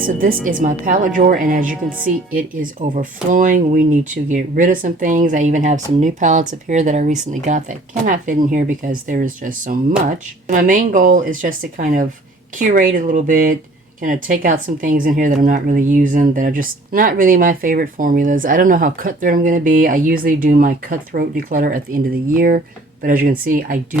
guys, so this is my palette drawer, and as you can see, it is overflowing. We need to get rid of some things. I even have some new palettes up here that I recently got that cannot fit in here because there is just so much. My main goal is just to kind of curate a little bit, kind of take out some things in here that I'm not really using, that are just not really my favorite formulas. I don't know how cutthroat I'm going to be. I usually do my cutthroat declutter at the end of the year, but as you can see, I do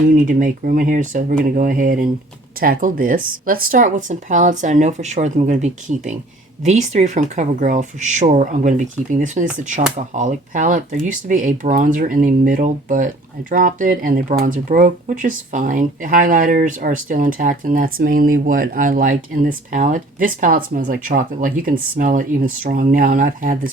need to make room in here, so we're going to go ahead and tackle this. Let's start with some palettes that I know for sure that I'm going to be keeping. These three from CoverGirl for sure I'm going to be keeping. This one is the Chocoholic palette. There used to be a bronzer in the middle, but I dropped it and the bronzer broke, which is fine. The highlighters are still intact, and that's mainly what I liked in this palette. This palette smells like chocolate. Like, you can smell it even strong now, and I've had this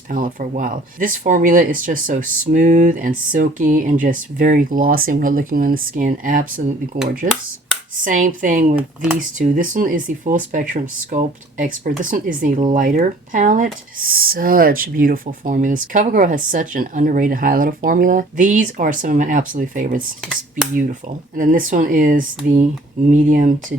palette for a while. This formula is just so smooth and silky and just very glossy and looking on the skin. Absolutely gorgeous. Same thing with these two. This one is the Full Spectrum Sculpt Expert. This one is the lighter palette. Such beautiful formulas. CoverGirl has such an underrated highlighter formula. These are some of my absolute favorites. Just beautiful. And then this one is the medium to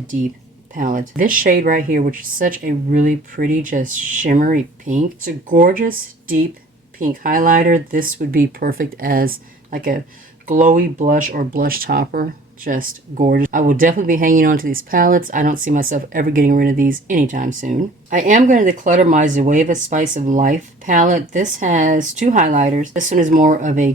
deep palette. This shade right here, which is such a really pretty, just shimmery pink. It's a gorgeous, deep pink highlighter. This would be perfect as like a glowy blush or blush topper. Just gorgeous. I will definitely be hanging on to these palettes. I don't see myself ever getting rid of these anytime soon. I am going to declutter my Zoeva Spice of Life palette. This has two highlighters. This one is more of a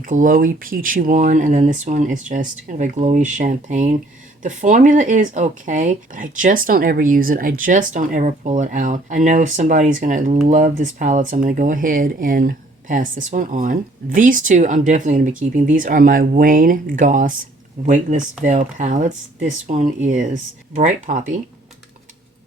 glowy peachy one, and then this one is just kind of a glowy champagne. The formula is okay, but I just don't ever use it. I just don't ever pull it out. I know somebody's going to love this palette, so I'm going to go ahead and pass this one on. These two I'm definitely going to be keeping. These are my Wayne Goss Weightless Veil palettes. This one is Bright Poppy.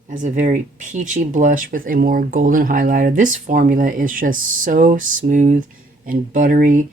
Has a very peachy blush with a more golden highlighter. This formula is just so smooth and buttery.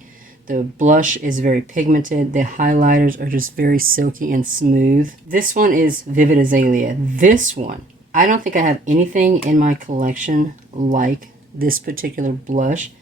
The blush is very pigmented. The highlighters are just very silky and smooth. This one is Vivid Azalea. This one, I don't think I have anything in my collection like this particular blush.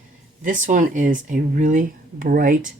This one is a really bright,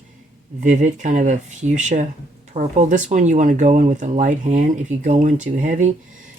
vivid, kind of a fuchsia purple. This one you want to go in with a light hand. If you go in too heavy,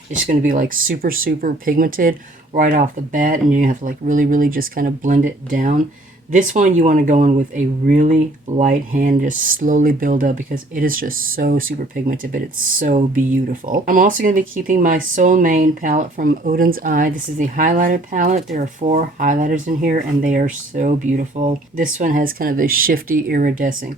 it's going to be like super pigmented right off the bat, and you have to like really just kind of blend it down. This one you want to go in with a really light hand, just slowly build up, because it is just so super pigmented, but it's so beautiful. I'm also going to be keeping my Soul Mane palette from Oden's Eye. This is the highlighter palette. There are 4 highlighters in here, and they are so beautiful. This one has kind of a shifty iridescent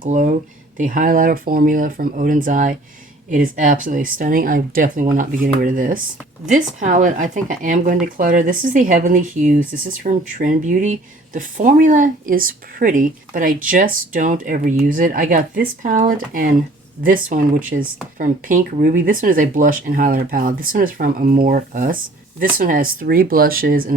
glow. The highlighter formula from Oden's Eye. It is absolutely stunning. I definitely will not be getting rid of this. This palette, I think I am going to declutter. This is the Heavenly Hues. This is from Trend Beauty. The formula is pretty, but I just don't ever use it. I got this palette and this one, which is from Pink Ruby. This one is a blush and highlighter palette. This one is from Amore Us. This one has 3 blushes and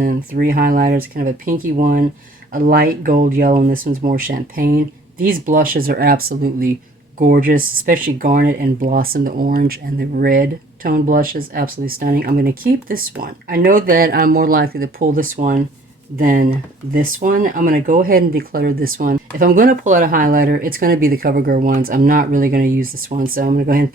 then 3 highlighters, kind of a pinky one, a light gold yellow, and this one's more champagne. These blushes are absolutely gorgeous, especially Garnet and Blossom, the orange and the red tone blushes. Absolutely stunning. I'm going to keep this one. I know that I'm more likely to pull this one than this one. I'm going to go ahead and declutter this one. If I'm going to pull out a highlighter, it's going to be the CoverGirl ones. I'm not really going to use this one, so I'm going to go ahead and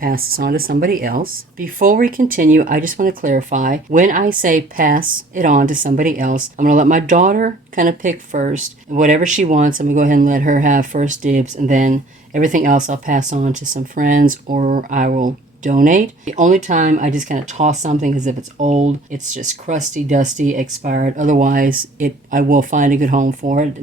pass this on to somebody else. Before we continue, I just want to clarify, when I say pass it on to somebody else, I'm going to let my daughter kind of pick first. Whatever she wants, I'm going to go ahead and let her have first dibs, and then everything else I'll pass on to some friends, or I will donate. The only time I just kind of toss something is if it's old, it's just crusty, dusty, expired. Otherwise, I will find a good home for it.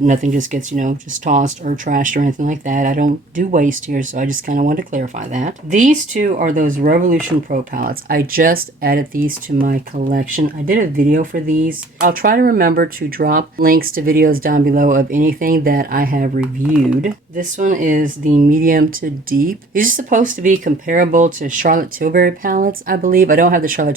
Nothing just gets, just tossed or trashed or anything like that. I don't do waste here, so I just kind of want to clarify that. These two are those Revolution Pro palettes. I just added these to my collection. I did a video for these. I'll try to remember to drop links to videos down below of anything that I have reviewed. This one is the medium to deep. These are supposed to be comparable to Charlotte Tilbury palettes, I believe. I don't have the Charlotte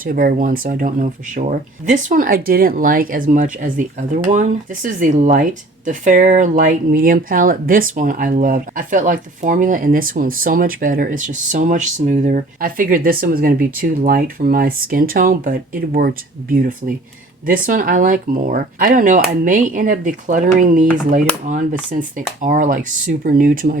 Tilbury one, so I don't know for sure. This one I didn't like as much as the other one. This is the Fair Light Medium palette. This one I loved. I felt like the formula in this one is so much better. It's just so much smoother. I figured this one was going to be too light for my skin tone, but it worked beautifully. This one I like more. I don't know, I may end up decluttering these later on, but since they are like super new to my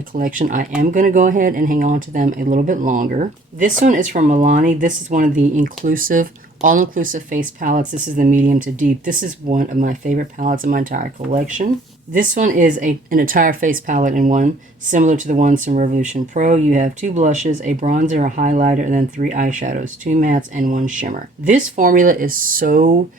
collection, I am going to go ahead and hang on to them a little bit longer. This one is from Milani. This is one of the inclusive all-inclusive face palettes. This is the medium to deep. This is one of my favorite palettes in my entire collection. This one is an entire face palette in one, similar to the ones from Revolution Pro. You have 2 blushes, a bronzer, a highlighter, and then 3 eyeshadows, 2 mattes, and 1 shimmer. This formula is so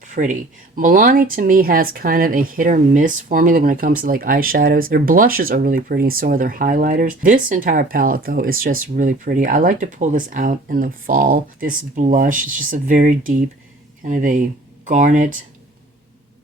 pretty. Milani to me has kind of a hit or miss formula when it comes to like eyeshadows. Their blushes are really pretty, so are their highlighters. This entire palette though is just really pretty. I like to pull this out in the fall. This blush is just a very deep, kind of a garnet,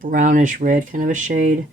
brownish red kind of a shade.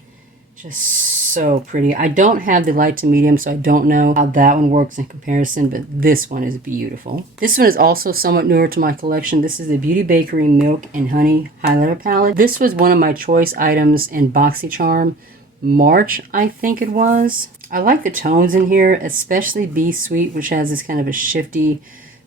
Just so pretty. I don't have the light to medium, so I don't know how that one works in comparison, but this one is beautiful. This one is also somewhat newer to my collection. This is the Beauty Bakery Milk and Honey Highlighter Palette. This was one of my choice items in BoxyCharm March, I think it was. I like the tones in here, especially Be Sweet, which has this kind of a shifty,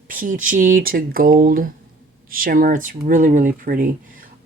peachy to gold shimmer. It's really, really pretty.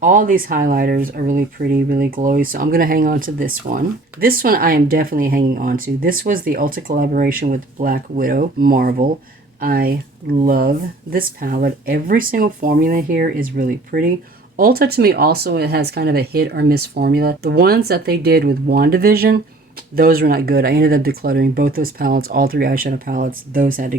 All these highlighters are really pretty, really glowy, so I'm going to hang on to this one. This one I am definitely hanging on to. This was the Ulta collaboration with Black Widow Marvel. I love this palette. Every single formula here is really pretty. Ulta to me also, it has kind of a hit or miss formula. The ones that they did with WandaVision, those were not good. I ended up decluttering both those palettes, all 3 eyeshadow palettes. Those had to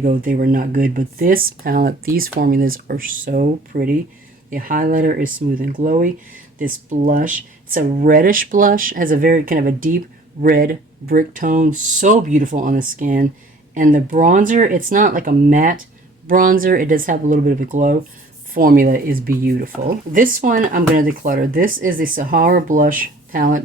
go. They were not good. But this palette, these formulas are so pretty. The highlighter is smooth and glowy. This blush, it's a reddish blush, has a very kind of a deep red brick tone, so beautiful on the skin. And the bronzer, it's not like a matte bronzer, it does have a little bit of a glow. Formula is beautiful. This one I'm going to declutter. This is the Sahara Blush Palette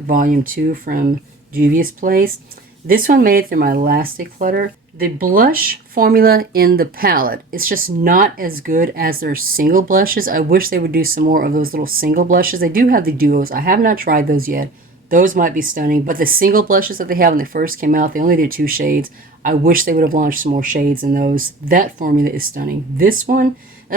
Volume 2 from Juvia's Place. This one made it through my last declutter. The blush formula in the palette is just not as good as their single blushes. I wish they would do some more of those little single blushes. They do have the duos. I have not tried those yet. Those might be stunning, but the single blushes that they have when they first came out, they only did 2 shades. I wish they would have launched some more shades in those. That formula is stunning. This one, I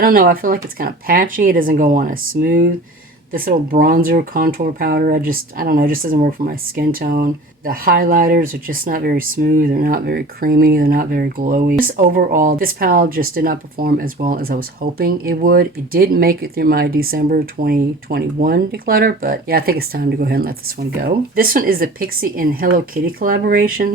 don't know, I feel like it's kind of patchy. It doesn't go on as smooth. This little bronzer contour powder, I don't know, it just doesn't work for my skin tone. The highlighters are just not very smooth. They're not very creamy. They're not very glowy. Just overall, this palette just did not perform as well as I was hoping it would. It did make it through my December 2021 declutter, but yeah, I think it's time to go ahead and let this one go. This one is the Pixi and Hello Kitty collaboration.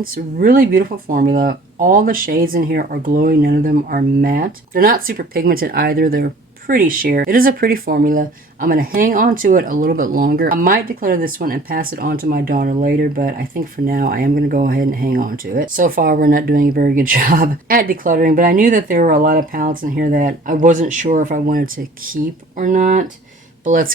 It's a really beautiful formula. All the shades in here are glowy. None of them are matte. They're not super pigmented either. They're pretty sheer. It is a pretty formula. I'm going to hang on to it a little bit longer. I might declutter this one and pass it on to my daughter later, but I think for now I am going to go ahead and hang on to it. So far we're not doing a very good job at decluttering, but I knew that there were a lot of palettes in here that I wasn't sure if I wanted to keep or not. But let's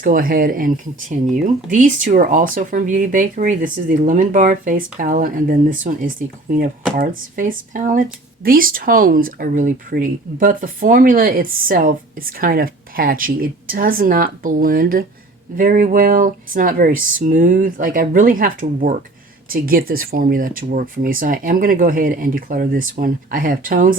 go ahead and continue. These two are also from Beauty Bakery. This is the Lemon Bar Face Palette, and then this one is the Queen of Hearts Face Palette. These tones are really pretty, but the formula itself is kind of patchy. It does not blend very well. It's not very smooth. Like, I really have to work to get this formula to work for me. So I am going to go ahead and declutter this one. I have tones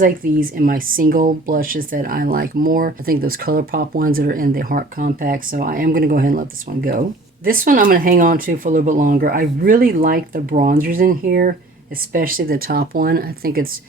like these in my single blushes that I like more. I think those ColourPop ones that are in the Heart Compact. So I am going to go ahead and let this one go. This one I'm going to hang on to for a little bit longer. I really like the bronzers in here, especially the top one. I think it's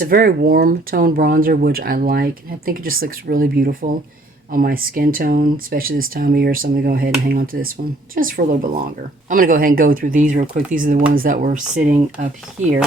a very warm tone bronzer, which I like. I think it just looks really beautiful on my skin tone, especially this time of year. So I'm going to go ahead and hang on to this one just for a little bit longer. I'm going to go ahead and go through these real quick. These are the ones that were sitting up here.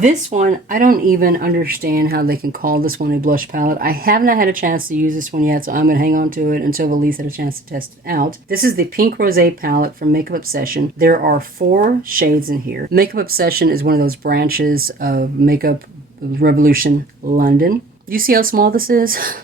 This one, I don't even understand how they can call this one a blush palette. I have not had a chance to use this one yet, so I'm going to hang on to it until Elise had a chance to test it out. This is the Pink Rosé palette from Makeup Obsession. There are 4 shades in here. Makeup Obsession is one of those branches of Makeup Revolution London. You see how small this is?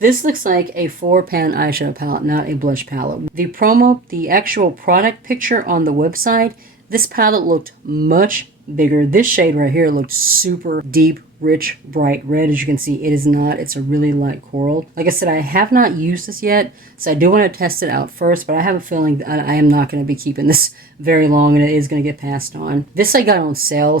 This looks like a 4-pan eyeshadow palette, not a blush palette. The actual product picture on the website, this palette looked much bigger. This shade right here looked super deep, rich, bright red. As you can see, it is not. It's a really light coral. Like I said, I have not used this yet, so I do want to test it out first, but I have a feeling that I am not going to be keeping this very long, and it is going to get passed on. This I got on sale,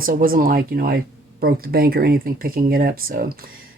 so it wasn't like, I broke the bank or anything picking it up, so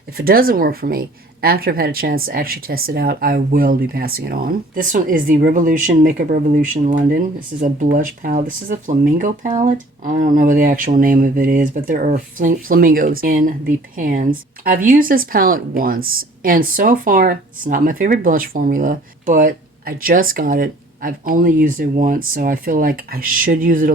if it doesn't work for me, after I've had a chance to actually test it out, I will be passing it on. This one is the Revolution Makeup Revolution London. This is a blush palette. This is a flamingo palette. I don't know what the actual name of it is, but there are flamingos in the pans. I've used this palette once, and so far, it's not my favorite blush formula, but I just got it. I've only used it once, so I feel like I should use it a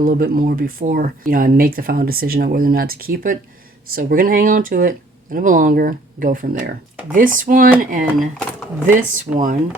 little bit more before, I make the final decision on whether or not to keep it. So we're going to hang on to it a little bit longer, go from there. This one and this one,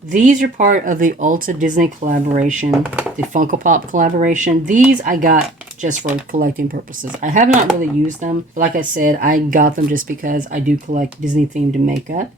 these are part of the Ulta Disney collaboration, the Funko Pop collaboration. These I got just for collecting purposes. I have not really used them, but like I said, I got them just because I do collect Disney-themed makeup.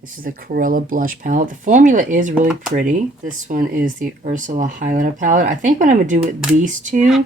This is the Corella Blush Palette. The formula is really pretty. This one is the Ursula Highlighter Palette. I think what I'm going to do with these two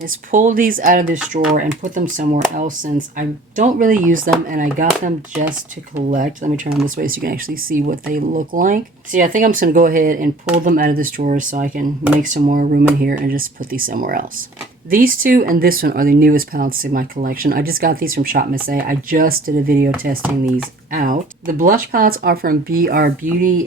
is pull these out of this drawer and put them somewhere else since I don't really use them and I got them just to collect. Let me turn them this way so you can actually see what they look like. See, I think I'm just going to go ahead and pull them out of this drawer so I can make some more room in here and just put these somewhere else. These two and this one are the newest palettes in my collection. I just got these from Shop Miss A. I just did a video testing these out. The blush palettes are from BR Beauty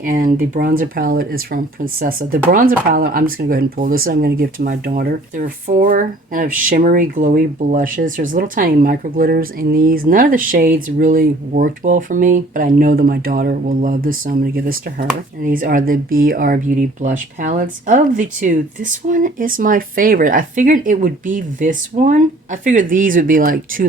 and the bronzer palette is from Princessa. The bronzer palette, I'm just going to go ahead and pull this. I'm going to give to my daughter. There are 4 kind of shimmery, glowy blushes. There's little tiny micro glitters in these. None of the shades really worked well for me, but I know that my daughter will love this, so I'm going to give this to her. And these are the BR Beauty blush palettes. Of the two, this one is my favorite. I figured it would be this one. I figured these would be like too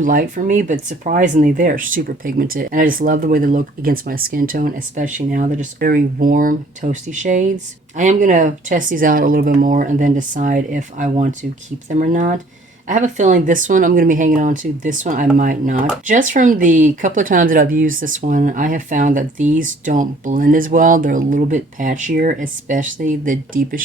light for me, but surprisingly they're super pigmented and I just love the way they look against my skin tone, especially now. They're just very warm, toasty shades. I am going to test these out a little bit more and then decide if I want to keep them or not. I have a feeling this one I'm going to be hanging on to. This one I might not. Just from the couple of times that I've used this one, I have found that these don't blend as well. They're a little bit patchier, especially the deepest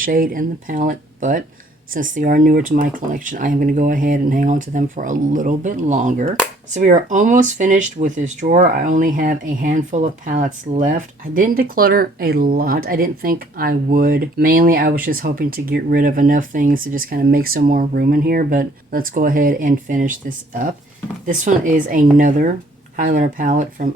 shade in the palette, but since they are newer to my collection, I am going to go ahead and hang on to them for a little bit longer. So we are almost finished with this drawer. I only have a handful of palettes left. I didn't declutter a lot. I didn't think I would. Mainly, I was just hoping to get rid of enough things to just kind of make some more room in here. But let's go ahead and finish this up. This one is another highlighter palette from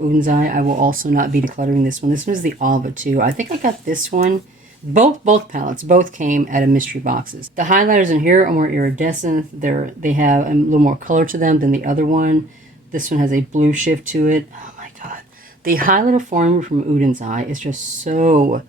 Oden's. I will also not be decluttering this one. This one is the Alma 2. I think I got this one. Both palettes, both came out of mystery boxes. The highlighters in here are more iridescent. They have a little more color to them than the other one. This one has a blue shift to it. Oh my god. The highlighter formula from Oden's is just so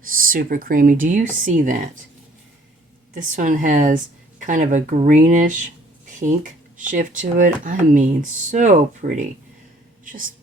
super creamy. Do you see that? This one has kind of a greenish pink shift to it. I mean, so pretty. Just,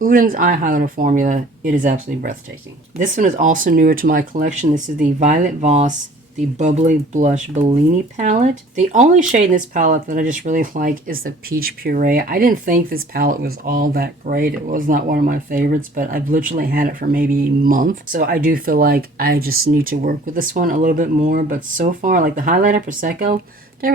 Oden's Eye Highlighter formula, it is absolutely breathtaking. This one is also newer to my collection. This is the Violet Voss, the Bubbly Blush Bellini palette. The only shade in this palette that I just really like is the Peach Puree. I didn't think this palette was all that great. It was not one of my favorites, but I've literally had it for maybe a month. So I do feel like I just need to work with this one a little bit more. But so far, like the highlighter Prosecco, didn't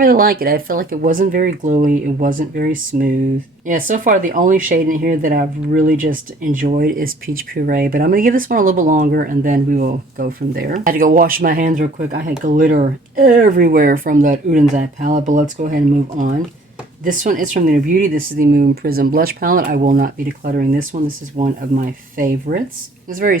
really like it. I felt like it wasn't very glowy. It wasn't very smooth. Yeah, so far the only shade in here that I've really just enjoyed is Peach Puree. But I'm going to give this one a little bit longer and then we will go from there. I had to go wash my hands real quick. I had glitter everywhere from that Oden's Eye palette. But let's go ahead and move on. This one is from the Beauty. This is the Moon Prism Blush palette. I will not be decluttering this one. This is one of my favorites. There's very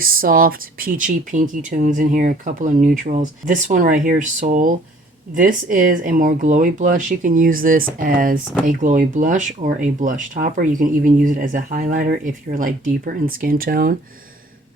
soft, peachy, pinky tones in here. A couple of neutrals. This one right here, Soul. This is a more glowy blush. You can use this as a glowy blush or a blush topper. You can even use it as a highlighter if you're like deeper in skin tone.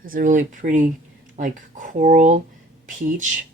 It's a really pretty like coral peach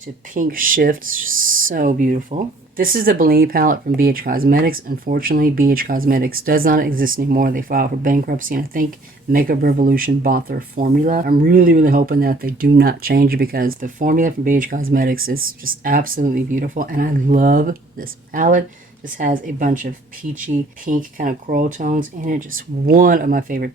to pink shift. It's just so beautiful. This is the Bellini palette from BH Cosmetics. Unfortunately, BH Cosmetics does not exist anymore. They filed for bankruptcy, and I think Makeup Revolution bought their formula. I'm really hoping that they do not change it because the formula from BH Cosmetics is just absolutely beautiful, and I love this palette. This has a bunch of peachy, pink kind of coral tones in it. Just one of my favorite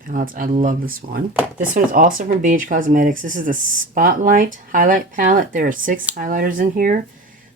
palettes. I love this one. This one is also from BH Cosmetics. This is the Spotlight Highlight Palette. There are 6 highlighters in here.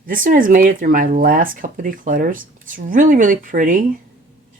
This one has made it through my last couple of declutters. It's really pretty.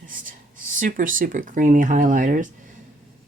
Just super creamy highlighters.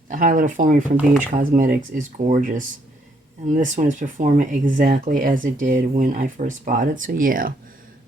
The highlighter formula from BH Cosmetics is gorgeous. And this one is performing exactly as it did when I first bought it. So yeah,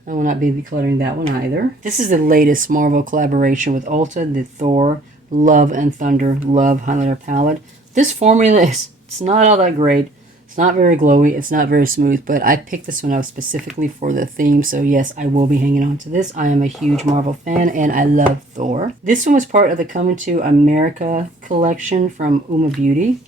I will not be decluttering that one either. This is the latest Marvel collaboration with Ulta, the Thor Love and Thunder Love highlighter palette. This formula it's not all that great. It's not very glowy. It's not very smooth, but I picked this one up specifically for the theme. So yes, I will be hanging on to this. I am a huge Marvel fan and I love Thor. This one was part of the Coming to America collection from Beauty.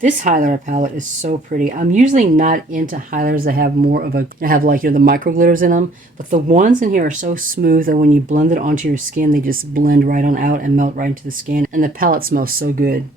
This highlighter palette is so pretty. I'm usually not into highlighters that have more of a, have like, you know, the micro glitters in them. But the ones in here are so smooth that when you blend it onto your skin, they just blend right on out and melt right into the skin. And the palette smells so good.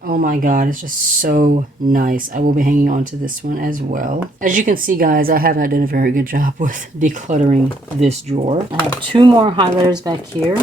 Oh my god, it's just so nice. I will be hanging on to this one as well. As you can see, guys, I have not done a very good job with decluttering this drawer. I have two more highlighters back here.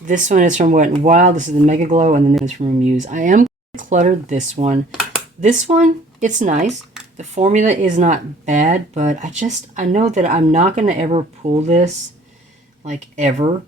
This one is from Wet n Wild. This is the Mega Glow, and then this is from Muse. I am decluttered this one. This one, it's nice. The formula is not bad, but I know that I'm not going to ever pull this, like, ever.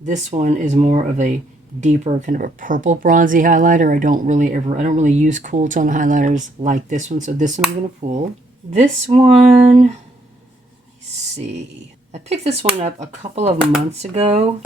This one is more of a deeper kind of a purple bronzy highlighter. I don't really use cool tone highlighters like this one, so this one I'm going to pull. This one, let me see. I picked this one up a couple of months ago.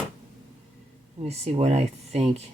Let me see what I think.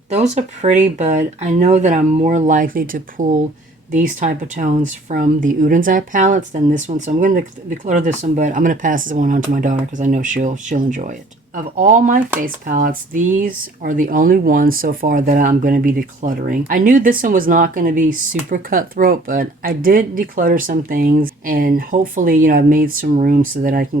Those are pretty, but I know that I'm more likely to pull these type of tones from the Oden's Eye palettes than this one, so I'm going to declutter this one, but I'm going to pass this one on to my daughter because I know she'll enjoy it. Of all my face palettes, these are the only ones so far that I'm going to be decluttering. I knew this one was not going to be super cutthroat, but I did declutter some things, and hopefully, you know, I've made some room so that I can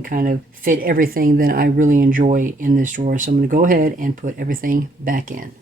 kind of fit everything that I really enjoy in this drawer. So I'm going to go ahead and put everything back in.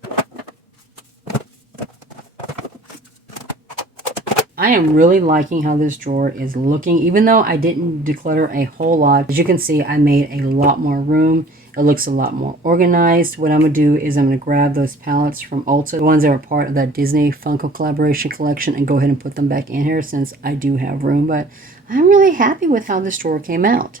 I am really liking how this drawer is looking, even though I didn't declutter a whole lot. As you can see, I made a lot more room. It looks a lot more organized. What I'm going to do is I'm going to grab those palettes from Ulta, the ones that are part of that Disney Funko collaboration collection, and go ahead and put them back in here since I do have room. But I'm really happy with how this drawer came out.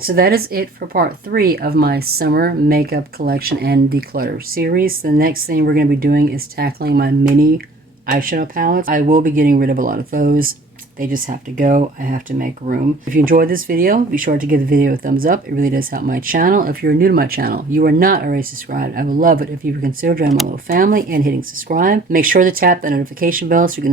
So that is it for part 3 of my summer makeup collection and declutter series. The next thing we're going to be doing is tackling my mini eyeshadow palettes. I will be getting rid of a lot of those. They just have to go. I have to make room. If you enjoyed this video, be sure to give the video a thumbs up. It really does help my channel. If you're new to my channel, you are not already subscribed, I would love it if you would consider joining my little family and hitting subscribe. Make sure to tap the notification bell so you get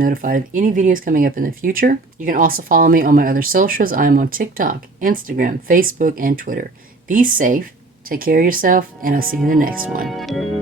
notified of any videos coming up in the future. You can also follow me on my other socials. I am on TikTok, Instagram, Facebook, and Twitter. Be safe, take care of yourself, and I'll see you in the next one.